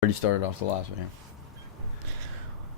Already started off the last video.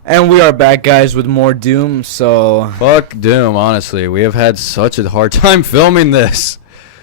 And we are back, guys, with more Doom. So Fuck Doom, honestly. We have had such a hard time filming this.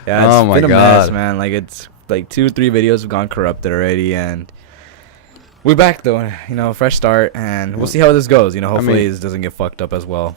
yeah, it's Oh my been a God. mess, man. Like it's like 2 or 3 videos have gone corrupted already, and we're back though. You know, fresh start, and we'll see how this goes. You know, hopefully this doesn't get fucked up as well.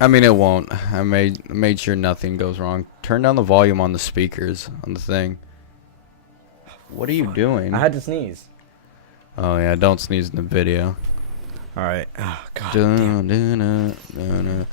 I mean, it won't. I made sure nothing goes wrong. Turn down the volume on the speakers on the thing. What are you doing? I had to sneeze. Oh yeah, don't sneeze in the video. All right. Oh God. Dun, dun, dun, dun, dun.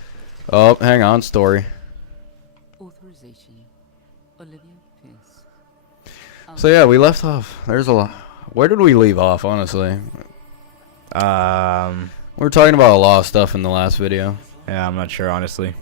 Oh, hang on, story. Authorization. Olivia Pierce. So yeah, we left off. There's a lot. Where did we leave off, honestly? We were talking about a lot of stuff in the last video. Yeah, I'm not sure, honestly.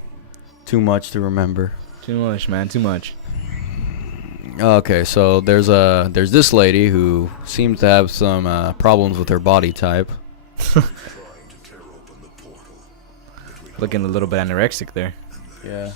Too much to remember. Too much, man. Too much. Okay, so there's this lady who seems to have some problems with her body type. Looking a little bit anorexic there. Yeah.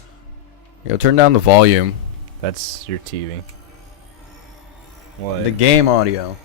Yo, turn down the volume. That's your TV. What? The game audio.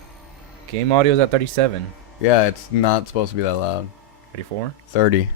Game audio's at 37. Yeah, it's not supposed to be that loud. 34. 30.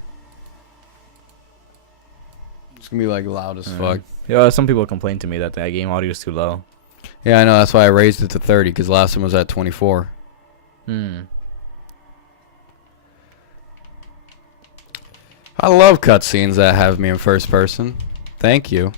It's gonna be like loud as fuck. Yeah, some people complain to me that the game audio is too low. Yeah, I know. That's why I raised it to 30 because last time was at 24. I love cutscenes that have me in first person. Thank you.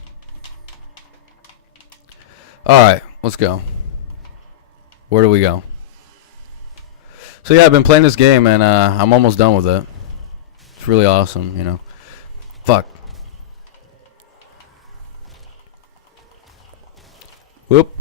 Alright, let's go. Where do we go? So yeah, I've been playing this game and I'm almost done with it. It's really awesome, you know. Fuck. Whoop.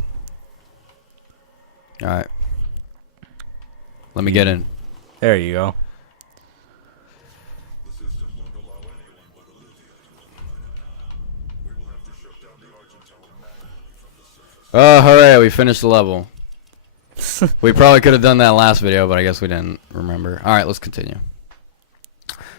Alright. Let me get in. There you go. Oh, hooray, we finished the level. We probably could have done that last video, but I guess we didn't remember. Alright, let's continue.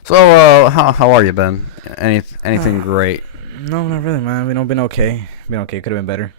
So, how are you, Ben? Anything great? No, not really, man. We don't been okay. Been okay. Could have been better.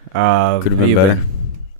Could have been better.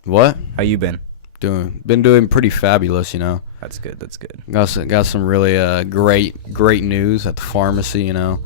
What? How you been? Been doing pretty fabulous, you know. That's good. That's good. Got some really great news at the pharmacy, you know.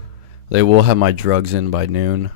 They will have my drugs in by noon.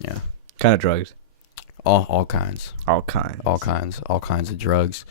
Yeah. Kind of drugs. All kinds. All kinds. All kinds of drugs.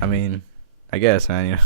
I mean, I guess, man. You know,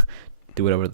do whatever.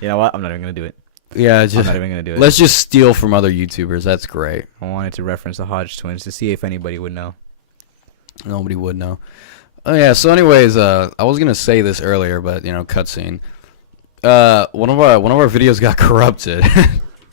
You know what? I'm not even gonna do it. Yeah, I'm not even gonna do it. Let's just steal from other YouTubers. That's great. I wanted to reference the Hodge twins to see if anybody would know. Nobody would know. Oh yeah. So, anyways, I was gonna say this earlier, but you know, cutscene. One of our videos got corrupted.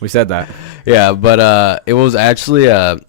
We said that. Yeah, but it was actually a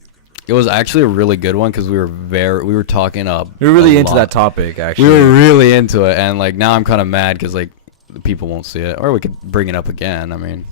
really good one because we were talking We were really a into lot. that topic, actually. We were really into it, and like now I'm kind of mad because like the people won't see it, or we could bring it up again. I mean,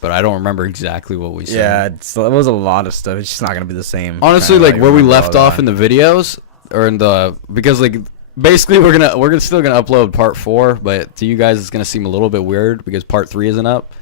but I don't remember exactly what we said. Yeah, it was a lot of stuff. It's just not gonna be the same. Honestly, Kinda, like where we remember left all off that. in the videos or in the because like basically we're still gonna upload part 4, but to you guys it's gonna seem a little bit weird because part 3 isn't up.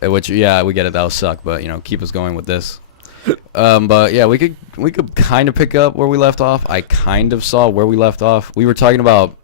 Which yeah, we get it, that'll suck, but you know, keep us going with this. But yeah, we could kind of pick up where we left off. I kind of saw where we left off. We were talking about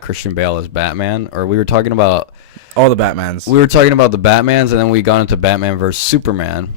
Christian Bale as Batman, or we were talking about all the Batmans. we were talking about the Batmans, and then we got into Batman vs Superman.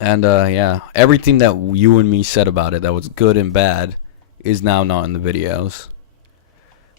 And yeah, everything that you and me said about it that was good and bad is now not in the videos.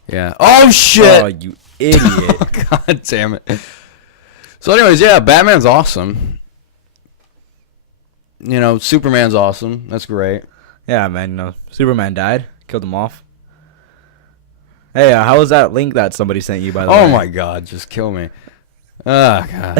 Yeah. Oh shit! Oh, you idiot! God damn it. So anyways, yeah, Batman's awesome. You know, Superman's awesome. That's great. Yeah, man. You know, Superman died. Killed him off. Hey, how was that link that somebody sent you, by the way? Oh my god, just kill me. Oh god.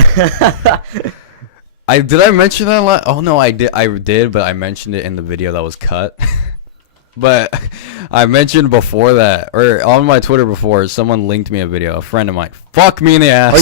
Did I mention that oh no, I did, but I mentioned it in the video that was cut. But I mentioned before that, or on my Twitter before, someone linked me a video, a friend of mine. Fuck me in the ass. Are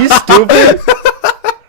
you stupid?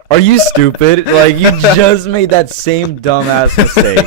Are you stupid? Like, you just made that same dumbass mistake.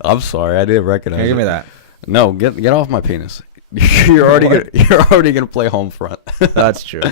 I'm sorry, I didn't recognize Here, give it. me that. No, get off my penis. You're already gonna play home front. That's true.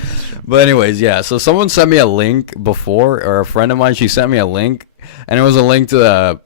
But anyways, yeah. So someone sent me a link before, or a friend of mine, she sent me a link, and it was a link to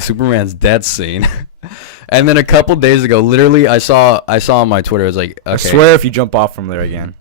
Superman's death scene. And then a couple days ago, literally, I saw on my Twitter, it was like, okay, I swear if you jump off from there again.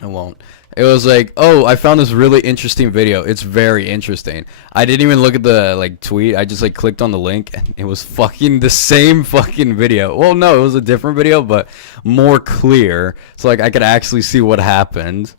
I won't. It was like, oh, I found this really interesting video. It's very interesting. I didn't even look at the like tweet. I just like clicked on the link, and it was fucking the same fucking video. Well, no, it was a different video, but more clear. So like I could actually see what happened.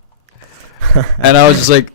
And I was just like,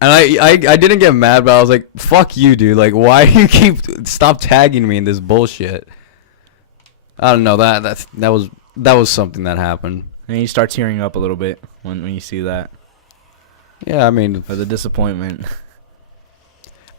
and I didn't get mad, but I was like, fuck you, dude. Like, why do you stop tagging me in this bullshit? I don't know. That was something that happened. And you start tearing up a little bit when you see that. Yeah, I mean, Or the disappointment.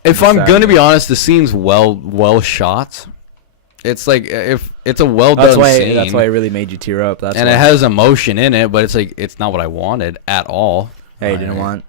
if I'm gonna be honest, the scene's well shot. It's like if it's a well done scene. That's why it really made you tear up. That's and why. it has emotion in it, but it's like it's not what I wanted at all. Hey, you didn't want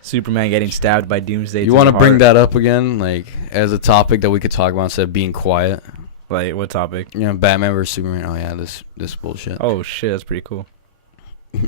Superman getting stabbed by Doomsday. You want to bring that up again, like as a topic that we could talk about instead of being quiet? Like what topic? You know, Batman vs Superman. Oh yeah, this bullshit. Oh shit, that's pretty cool.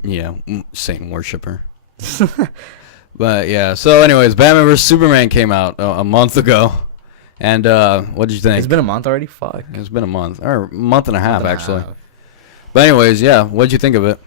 Yeah, Satan worshiper. But yeah, so anyways, Batman vs Superman came out a month ago, and what did you think? It's been a month already. Fuck. It's been a month or a month and a half Month and a actually. half. But anyways, yeah, what did you think of it?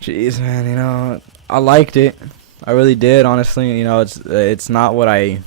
Jeez, man, I liked it. I really did, honestly. It's not what I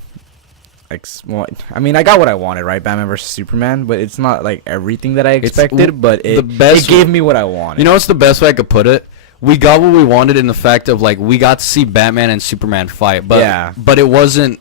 I mean, I got what I wanted, right? Batman vs Superman, but it's not like everything that I expected. But it gave me what I wanted. You know what's the best way I could put it? We got what we wanted in the fact of like we got to see Batman and Superman fight, but Yeah. but it wasn't.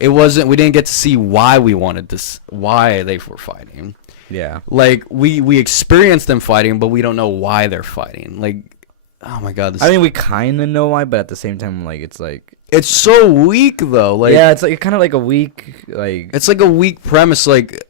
We didn't get to see why we wanted this, why they were fighting. Yeah. Like we experienced them fighting, but we don't know why they're fighting. Like, oh my god, I mean, we kind of know why, but at the same time, like it's like it's so weak though. Like yeah, it's like kind of like a weak like. it's like a weak premise. Like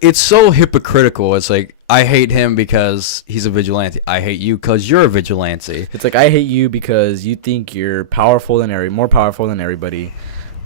it's so hypocritical. It's like I hate him because he's a vigilante. I hate you because you're a vigilante. It's like I hate you because you think you're more powerful than everybody.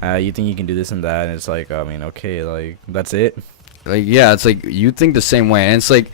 You think you can do this and that, and it's like, I mean, okay, like that's it. Like yeah, it's like you think the same way, and it's like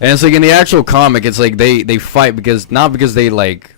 in the actual comic, it's like they fight because not because they like.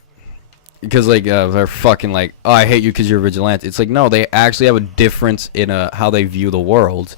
Because like they're fucking like, oh, I hate you because you're a vigilante. It's like no, they actually have a difference in how they view the world.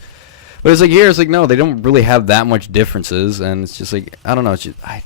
But it's like here, it's like no, they don't really have that much differences, and it's just like I don't know. It's just, I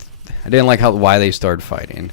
didn't like why they started fighting.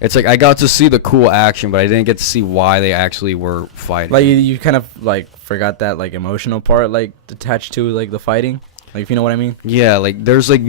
It's like I got to see the cool action, but I didn't get to see why they actually were fighting. Like you kind of like forgot that like emotional part like attached to like the fighting. Like if you know what I mean. Yeah, like there's like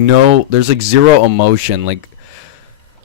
zero emotion. Like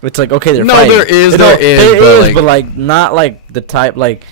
It's like okay, they're no, fighting. there is, but like not like the type like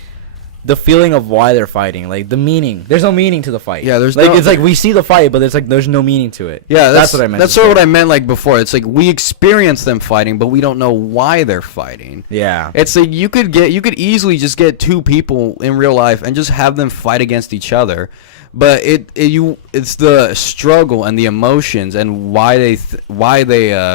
the feeling of why they're fighting, like the meaning. There's no meaning to the fight. Yeah, there's like no, it's like we see the fight, but there's no meaning to it. Yeah, that's what I meant. That's sort of what I meant like before. It's like we experience them fighting, but we don't know why they're fighting. Yeah, it's like you could easily just get two people in real life and just have them fight against each other. But it's the struggle and the emotions and why they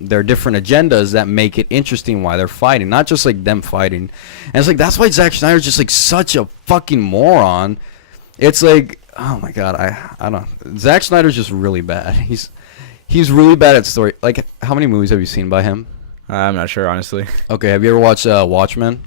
their different agendas that make it interesting why they're fighting, not just like them fighting. And it's like that's why Zack Snyder's just like such a fucking moron. It's like oh my god, I don't. Zack Snyder's just really bad. He's really bad at story. Like how many movies have you seen by him? I'm not sure honestly. Okay, have you ever watched Watchmen?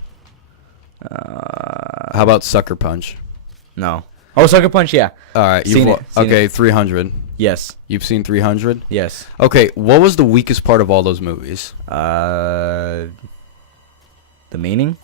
How about Sucker Punch? No. Oh, Sucker Punch, yeah. All right, Seen okay, it. 300. Yes. You've seen 300? Yes. Okay, what was the weakest part of all those movies? The meaning?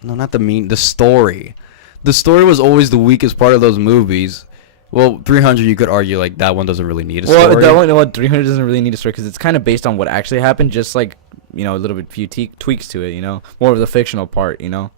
No, not the story. The story was always the weakest part of those movies. Well, 300 you could argue like that one doesn't really need a story. Well, that one, 300 doesn't really need a story because it's kind of based on what actually happened, just like, a little bit few tweaks to it, more of the fictional part, Yeah,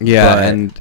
but, and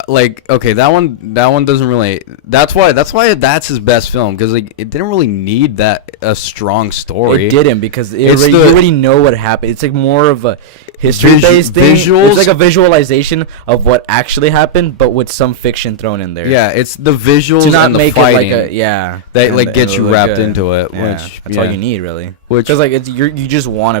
like okay, that one doesn't really. That's why that's his best film because like it didn't really need a strong story. It didn't because you already know what happened. It's like more of a history-based thing. Visuals. It's like a visualization of what actually happened, but with some fiction thrown in there. Yeah, it's the visuals to not and the make fighting it like that like get you wrapped into it. Yeah, Which that's all you need really. Because like you just want a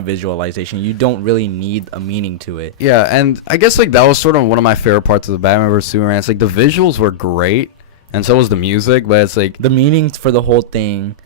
visualization. You don't really need a meaning to it. Yeah, and I guess like that was sort of one of my favorite parts of the Batman vs Superman. It's like the visuals were great, and so was the music. But it's like the meanings for the whole thing,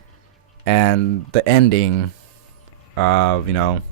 and the ending. The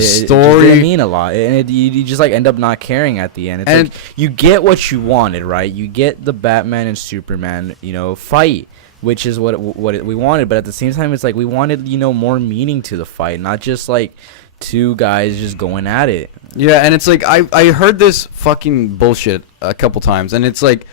story didn't mean a lot, and you just like end up not caring at the end. It's like you get what you wanted, right? You get the Batman and Superman, fight. which is we wanted. But at the same time, it's like we wanted, you know, more meaning to the fight, not just like two guys just going at it. Yeah, and it's like I heard this fucking bullshit a couple times, and it's like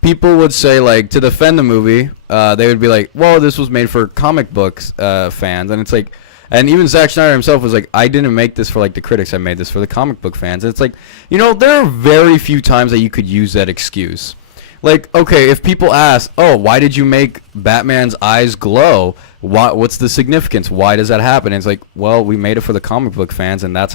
people would say, like, to defend the movie, they would be like, well, this was made for comic books fans, and it's like, and even Zack Snyder himself was like, I didn't make this for like the critics, I made this for the comic book fans. And it's like, you know, there are very few times that you could use that excuse. Like, okay, if people ask, oh, why did you make Batman's eyes glow? What's the significance? Why does that happen? And it's like, well, we made it for the comic book fans, and that's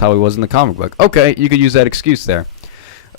how he was in the comic book. Okay, you could use that excuse there.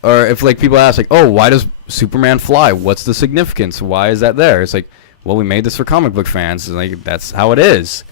Or if, like, people ask, like, oh, why does Superman fly? What's the significance? Why is that there? It's like, well, we made this for comic book fans. And, like, that's how it is.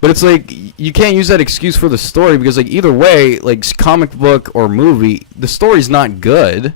But it's like, you can't use that excuse for the story because, like, either way, like, comic book or movie, the story's not good.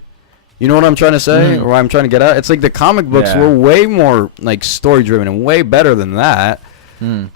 You know what I'm trying to say? Or what I'm trying to get at? It's like the comic books were way more, like, story-driven and way better than that. And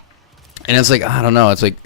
it's like, I don't know. It's like,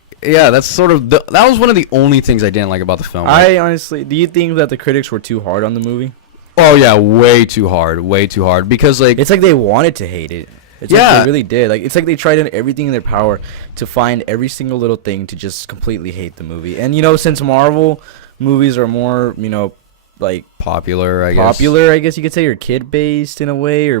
yeah, that's sort of, that was one of the only things I didn't like about the film. Like, I honestly, do you think that the critics were too hard on the movie? oh, yeah, way too hard. Way too hard. Because, like, It's like they wanted to hate it. It's like they really did. Like, it's like they tried everything in their power to find every single little thing to just completely hate the movie. And, you know, since Marvel movies are more, you know, like popular, I guess you could say, or kid based in a way, or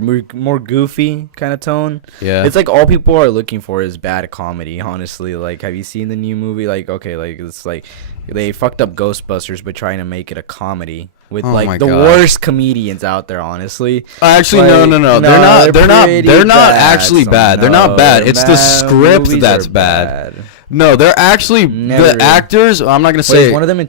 more goofy kind of tone. Yeah, it's like all people are looking for is bad comedy, honestly. Like, have you seen the new movie? Like, okay, like, it's like they fucked up Ghostbusters by trying to make it a comedy with like the worst comedians out there, honestly. Actually, like, no, they're not actually bad. They're not bad. It's the script that's bad. No, they're actually the actors. I'm not gonna say. Wait, one of them and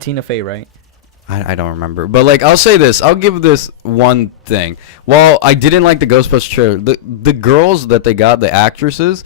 Tina Fey, right? I don't remember, but like, I'll say this. I'll give this one thing. While I didn't like the Ghostbusters trailer, the girls that they got, the actresses,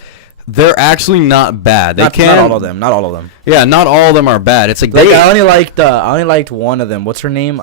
they're actually not bad. Not all of them. Yeah, not all of them are bad. It's like I only liked one of them. What's her name?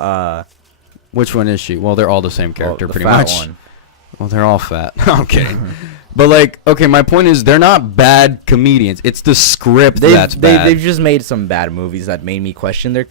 Which one is she? Well, they're all the same character, the pretty fat much. One. Well, they're all fat. Okay. But, like, okay, my point is they're not bad comedians. It's the script that's bad. They've just made some bad movies that made me question their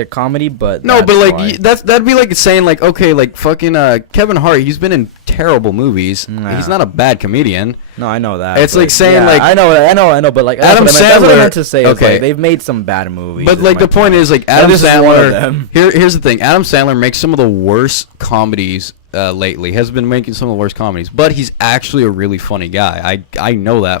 comedy, but no, but like that'd be like saying, like, okay, like fucking Kevin Hart, he's been in terrible movies. Nah. He's not a bad comedian. No, I know that. It's like saying, like, I know, but like Adam Sandler. That's what I meant to say. Okay, like, they've made some bad movies. But like the point is, like, Adam Sandler. Here's the thing: Adam Sandler makes some of the worst comedies lately. Has been making some of the worst comedies, but he's actually a really funny guy. I know that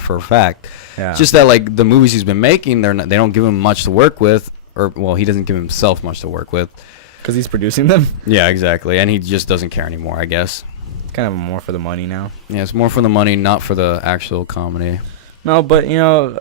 for a fact. Yeah. It's just that, like, the movies he's been making, they don't give him much to work with. Or, well, he doesn't give himself much to work with. Because he's producing them? Yeah, exactly. And he just doesn't care anymore, I guess. Kind of more for the money now. Yeah, it's more for the money, not for the actual comedy. No, but, you know,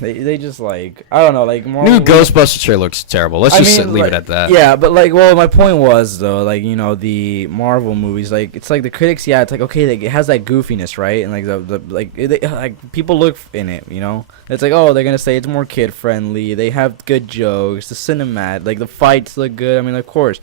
they just, like, I don't know, like, more... New Ghostbusters trailer looks terrible. Let's just leave it at that. Yeah, but, like, well, my point was, though, like, you know, the Marvel movies, like, it's like the critics, yeah, it's like, okay, like, it has that goofiness, right? And, like, like, people look in it, you know? It's like, oh, they're gonna say it's more kid-friendly, they have good jokes, the cinematic, like, the fights look good, I mean, of course.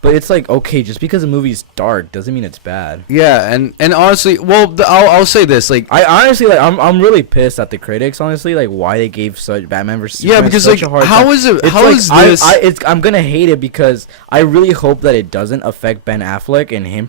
But it's like, okay, just because a movie's dark doesn't mean it's bad. Yeah, and honestly, well, I'll say this, like, I honestly, like, I'm really pissed at the critics, honestly, like, why they gave such Batman vs Superman because, such like, a hard how time. is it? It's how like, is this? I'm gonna hate it because I really hope that it doesn't affect Ben Affleck and him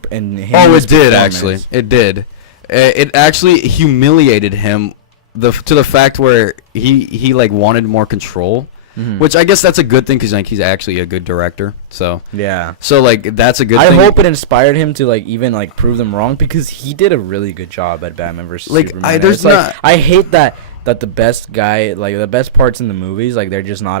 Oh, it did actually. It did. It actually humiliated him, to the fact where he like wanted more control. Mm-hmm. Which I guess that's a good thing because, like, he's actually a good director. So yeah. So, like, that's a good thing. I hope it inspired him to, like, even, like, prove them wrong because he did a really good job at Batman vs Superman. I hate that the best guy, like, the best parts in the movies, like, they're just not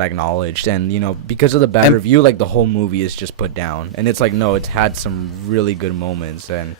acknowledged, and, you know, because of the bad review, like, the whole movie is just put down. And it's like, no, it's had some really good moments, and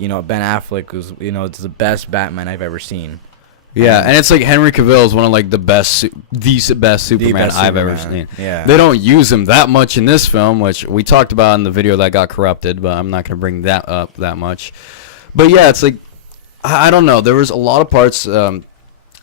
you know, Ben Affleck was, you know, it's the best Batman I've ever seen. Yeah, and it's like Henry Cavill is one of, like, the best Superman I've ever seen. Yeah. They don't use him that much in this film, which we talked about in the video that got corrupted, but I'm not going to bring that up that much. But yeah, it's like, I don't know. There was a lot of parts that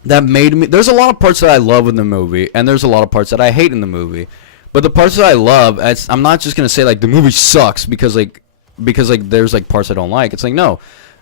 made me... There's a lot of parts that I love in the movie, and there's a lot of parts that I hate in the movie. But the parts that I love, I'm not just going to say, like, the movie sucks because there's, like, parts I don't like. It's like, no.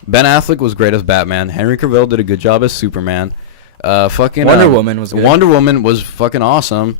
Ben Affleck was great as Batman. Henry Cavill did a good job as Superman. Wonder Woman was good. Wonder Woman was fucking awesome,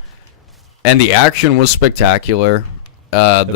and the action was spectacular. The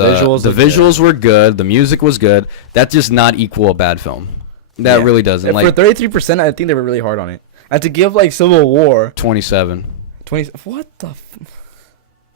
visuals were good. The music was good. That does not equal a bad film. That Yeah. really doesn't. And Like for 33%, I think they were really hard on it. And to give like Civil War 27, 20,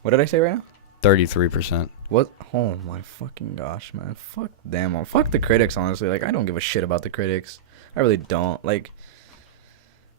what did I say right now? 33%. What? Oh my fucking gosh, man! Fuck them. Fuck the critics. Honestly, like I don't give a shit about the critics. I really don't. Like,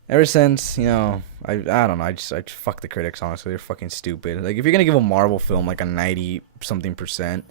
ever since I don't know. I just fuck the critics. Honestly, they're fucking stupid. Like, if you're gonna give a Marvel film like a 90 something percent,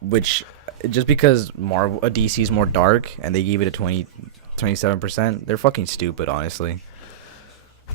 which just because a DC is more dark and they gave it a 27%, they're fucking stupid. Honestly,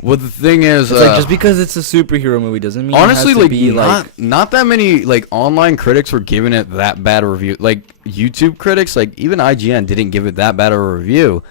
Well, the thing is, it's like just because it's a superhero movie doesn't mean honestly, it has to like be not that many like online critics were giving it that bad a review. Like YouTube critics, like even IGN didn't give it that bad a review,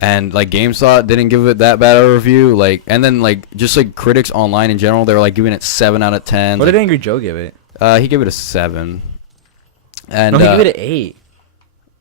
and like GameSpot didn't give it that bad a review. Like, and then like just like critics online in general, they were like giving it 7 out of 10. What did Angry Joe give it? He gave it a 7. And No, he gave it an 8.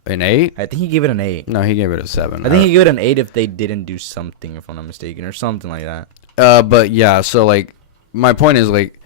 an 8. I think he gave it an 8. No, he gave it a 7. I think he gave it an 8 if they didn't do something, if I'm not mistaken, or something like that. But yeah, so like my point is like,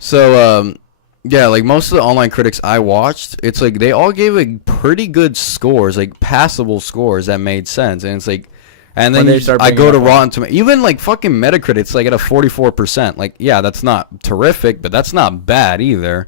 so yeah, like most of the online critics I watched, it's like they all gave it pretty good scores, like passable scores that made sense, and it's like, and then When they start I go to bringing up Rotten Tomatoes, even like fucking Metacritic's like at a 44%. Like, yeah, that's not terrific, but that's not bad either.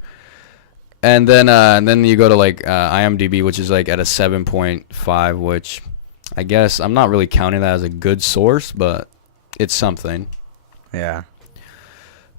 And then you go to like IMDb, which is like at a 7.5, which I guess I'm not really counting that as a good source, but it's something. Yeah.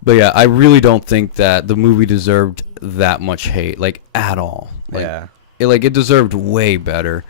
But yeah, I really don't think that the movie deserved that much hate, like at all. Like, Yeah. it deserved way better.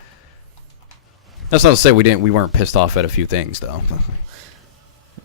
That's not to say we weren't pissed off at a few things though.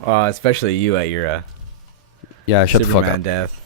Especially you at your Yeah, shut the fuck Superman up. death.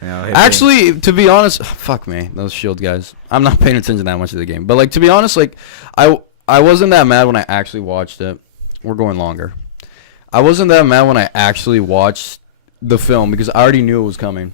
Hit me. Actually, to be honest, fuck me, those Shield guys. I'm not paying attention that much to the game. But like to be honest, like I wasn't that mad when I actually watched it. We're going longer. I wasn't that mad when I actually watched the film because I already knew it was coming.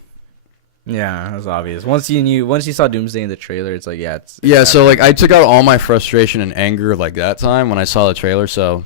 Yeah, that's obvious. Once you saw Doomsday in the trailer, it's like, yeah, it's Yeah, so like I took out all my frustration and anger like that time when I saw the trailer. So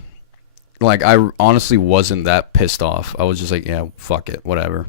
like I honestly wasn't that pissed off. I was just like, yeah, fuck it, whatever.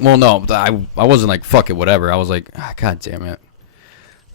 Well, no, I wasn't like fuck it, whatever. I was like, god damn it.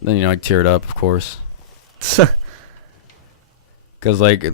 Then I teared up, of course, because like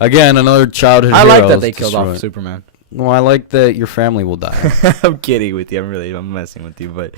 again another childhood. I like hero that they is killed off destroyed. Superman. Well, I like that your family will die. I'm kidding with you. I'm messing with you, but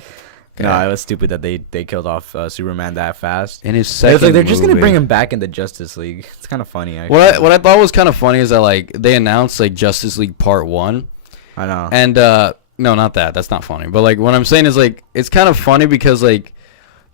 no, Okay. it was stupid that they killed off Superman that fast. In his It's second like they're just gonna movie. bring him back in the Justice League. It's kind of funny. Actually. What I thought was kind of funny is that like they announced like Justice League Part 1. I know. And no, not that. That's not funny. But like what I'm saying is like it's kind of funny because like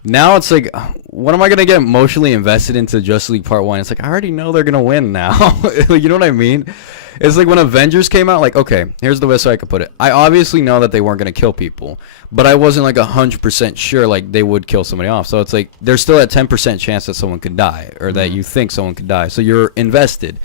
now it's like when am I gonna get emotionally invested into Justice League Part 1? It's like I already know they're gonna win now. You know what I mean? It's like when Avengers came out. Like okay, here's the best way I could put it. I obviously know that they weren't gonna kill people, but I wasn't like 100% sure like they would kill somebody off. So it's like there's still a 10% chance that someone could die or that you think someone could die. So you're invested.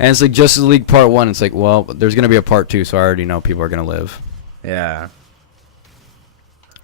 And it's like Justice League Part 1. It's like well, there's gonna be a Part 2, so I already know people are gonna live. Yeah.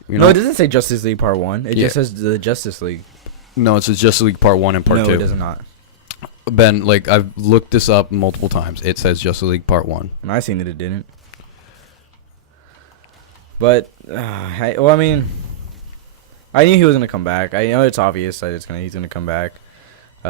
You No, know? it doesn't say Justice League Part 1. It Yeah. just says the Justice League. No, it's Justice League Part 1 and Part no, 2. it does not. Ben, like, I've looked this up multiple times. It says Justice League Part 1. When I seen it didn't. But, I mean, I knew he was gonna come back. I know it's obvious that he's gonna come back,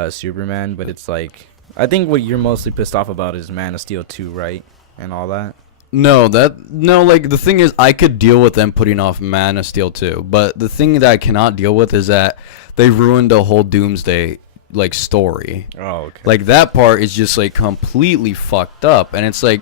Superman. But it's like, I think what you're mostly pissed off about is Man of Steel 2, right, and all that. No, like, the thing is, I could deal with them putting off Man of Steel 2. But the thing that I cannot deal with is that they ruined the whole Doomsday, like, story. Oh, okay. Like, that part is just, like, completely fucked up. And it's like,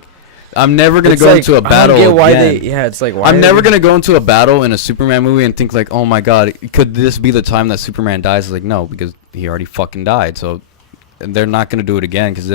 I'm never going to It's go like, into a battle I don't get why again. it's like, why I'm are never they- going to go into a battle in a Superman movie and think like, oh my god, could this be the time that Superman dies? It's like, no, because he already fucking died. So and they're not going to do it again because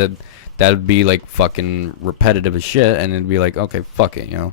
that'd be like fucking repetitive as shit. And it'd be like, okay, fuck it, you know.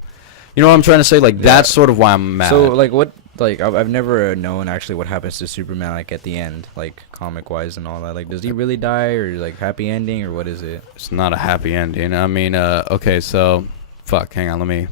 You know what I'm trying to say? Like, that's sort of why I'm mad. So, like, what, like, I've never known actually what happens to Superman, like, at the end, like, comic-wise and all that. Like, does he really die, or, like, happy ending, or what is it? It's not a happy ending. I mean, okay, so, fuck, hang on,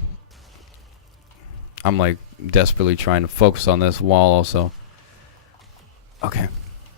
I'm, like, desperately trying to focus on this while also. Okay,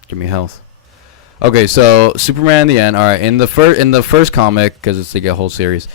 give me health. Okay, so, Superman in the end, alright, in the first comic, because it's, like, a whole series,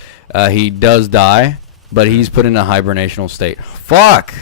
he does die, but he's put in a hibernational state. Fuck!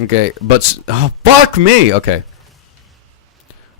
Okay, but, oh, fuck me! Okay.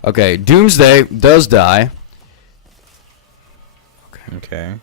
Okay, Doomsday does die. Okay.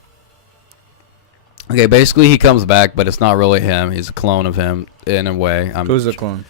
Okay, basically he comes back, but it's not really him. He's a clone of him in a way. Who's the clone?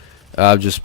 Just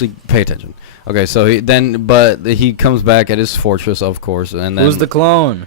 like, pay attention. Okay, so he comes back at his fortress, of course, and then Who's the clone?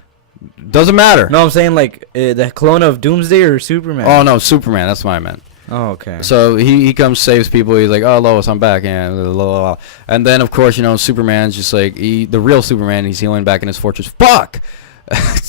doesn't matter. No, I'm saying like the clone of Doomsday or Superman. Oh no, Superman. That's what I meant. Oh, okay. So he comes, saves people. He's like, oh Lois, I'm back, and blah, blah, blah. And then of course Superman's just like the real Superman. He's healing back in his fortress. Fuck.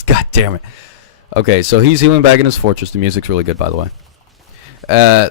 God damn it. Okay, so he's healing back in his fortress. The music's really good, by the way.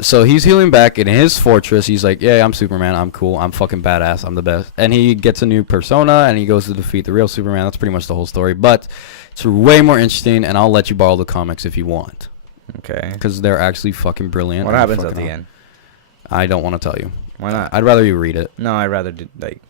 So he's healing back in his fortress. He's like, yeah, I'm Superman. I'm cool. I'm fucking badass. I'm the best. And he gets a new persona, and he goes to defeat the real Superman. That's pretty much the whole story. But it's way more interesting, and I'll let you borrow the comics if you want. Okay. Because they're actually fucking brilliant. What happens at the end? I don't want to tell you. Why not? I'd rather you read it. No, I'd rather do, like.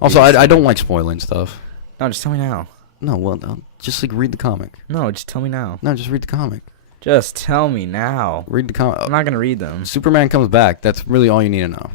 Also, I don't like spoiling stuff. No, just tell me now. No, well, no, just like read the comic. No, just tell me now. No, just read the comic. Just tell me now. Read the comic. I'm not gonna read them. Superman comes back. That's really all you need to know.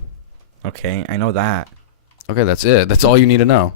Okay, I know that. Okay, that's it. That's all you need to know.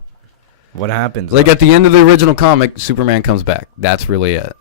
What happens? Like though? at the end of the original comic, Superman comes back. That's really it.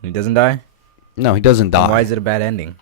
He doesn't die? No, he doesn't Then die. why is it a bad ending?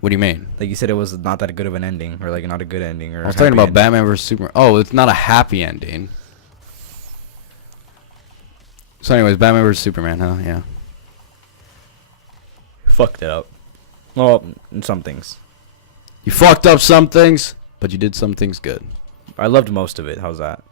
What do you mean? Like you said, it was not that good of an ending, or like not a good ending, or. I was talking about Batman vs Superman. Oh, it's not a happy ending. So, anyways, Batman vs Superman, huh? Yeah. Fucked it up. Well, in some things. You fucked up some things, but you did some things good. I loved most of it. How's that?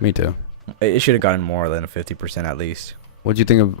Me too. It should have gotten more than a 50% at least. What'd you think of?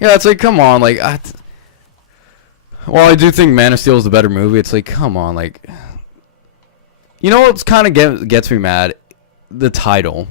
Yeah, it's like, come on, like, well, I do think Man of Steel is the better movie. It's like, come on, like, you know what's kind of gets me mad? The title.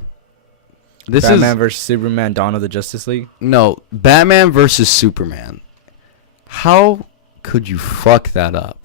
This Batman is vs Superman: Dawn of the Justice League. no Batman versus Superman. How could you fuck that up?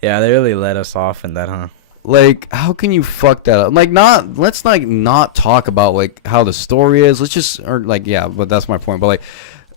Yeah, they really let us off in that, huh? Like, how can you fuck that up? Like, let's not talk about like how the story is. Let's just, or like, yeah, but that's my point. But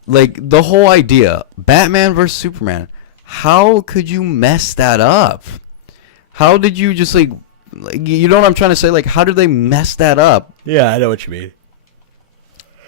like the whole idea, Batman versus Superman. How could you mess that up? How did you just like you know what I'm trying to say? Like, how did they mess that up? Yeah, I know what you mean.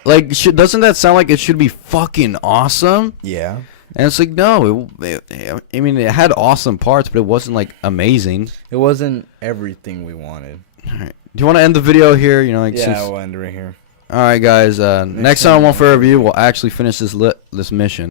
Like, doesn't that sound like it should be fucking awesome? Yeah. And it's like, no, I mean, it had awesome parts, but it wasn't like amazing. It wasn't everything we wanted. All right. Do you want to end the video here? You know, like, Yeah, we'll end right here. all right, guys. Next time on One for Review, we'll actually finish this mission.